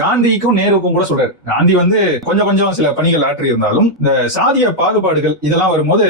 காந்திக்கும் நேருக்கும் கூட சொல்றாரு. காந்தி வந்து கொஞ்சம் கொஞ்சம் சில பணிகள் ஆற்றி இருந்தாலும் இந்த சாதிய பாகுபாடுகள் இதெல்லாம் வரும்போது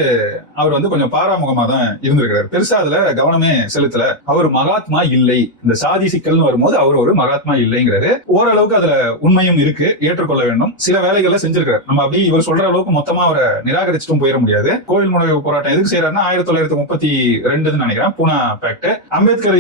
அவர் வந்து கொஞ்சம் பாராமுகமா தான் இருந்திருக்கிறார். பெருசா அதுல கவனமே செலுத்தல. அவர் மகாத்மா இல்லை. இந்த சாதி சிக்கல்னு வரும்போது அவர் ஒரு மகாத்மா இல்லைங்கிறது ஓரளவுக்கு அதுல உண்மையும் இருக்கு, ஏற்றுக்கொள்ள வேண்டும். சில வேலைகளை செஞ்சிருக்காரு. நம்ம அப்படி இவர் சொல்ற அளவுக்கு மொத்தமா அவரை நிராகரிச்சுட்டும் போயிட முடியாது. கோயில் நுழைவு போராட்டம் எதுக்கு செய்யறாருன்னா 1932 நினைக்கிறேன், பூனா பேக்ட். அம்பேத்கர்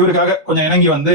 இவருக்காக கொஞ்சம் இணங்கி வந்து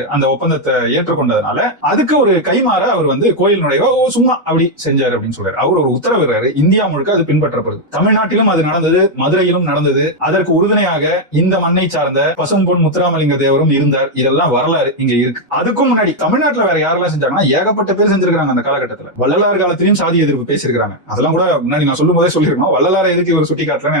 அந்த ஒப்பந்தத்தை ஏற்றுக்கொண்டதுனால அதுக்கு ஒரு கைமாற அவர் வந்து கோயில் நுழைவை சும்மா அப்படி செஞ்சாரு அப்படின்னு சொல்றாரு. அவர் ஒரு உத்தரவிடுறாரு. இந்தியா முழுக்க அது பின்பற்றப்படுது. தமிழ்நாட்டிலும் அது நடந்தது, மதுரையிலும் நடந்தது. அதற்கு உறுதுணையாக இந்த மண்ணை சார்ந்த பசும்பொன் முத்துராமலிங்க தேவரும் இருந்தார். இதெல்லாம் வரலாறு இங்க இருக்கு. அதுக்கும் முன்னாடி தமிழ்நாட்டுல வேற யாரெல்லாம் செஞ்சாங்கன்னா ஏகப்பட்ட பேர் செஞ்சிருக்காங்க. அந்த காலகட்டத்தில் வள்ளலார் காலத்திலையும் சாதி எதிர்ப்பு பேசியிருக்காங்க. அதெல்லாம் கூட முன்னாடி நான் சொல்லும் போதே சொல்லிருக்கோம். வள்ளலாரை எதுக்கு இவர் சுட்டி காட்டலன்னு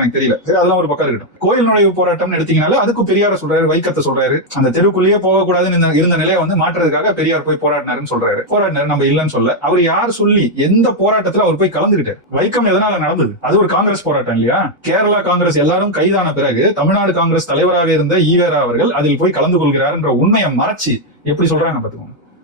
எனக்கு தெரியல. அதெல்லாம் ஒரு பக்கம் இருக்கட்டும். கோயில் நுழைவு போராட்டம் எடுத்தீங்கனால அதுக்கு பெரியார சொல்றாரு, வைக்கத்தை சொல்றாரு. அந்த தெருக்குள்ளேயே போகக்கூடாதுன்னு இருந்த நிலையை வந்து மாற்றுறதுக்காக பெரியார் போய் போராடினாருன்னு சொல்றாரு. போராடினாரு, நம்ம இல்லன்னு சொல்ல. அவர் யார் சொல்லி எந்த போராட்டத்துல அவர் போய் கலந்துகிட்டாரு? வைக்கம் எதனால நடந்தது? அது ஒரு காங்கிரஸ் போராட்டம் இல்லையா? கேரளா காங்கிரஸ் எல்லாரும் கைதான பிறகு தமிழ்நாடு காங்கிரஸ் தலைவராக இருந்த ஈவேரா அவர்கள் அதில் போய் கலந்து கொள்கிறார் என்ற உண்மையை மறைச்சு எப்படி சொல்றாங்க பாத்துக்கோங்க.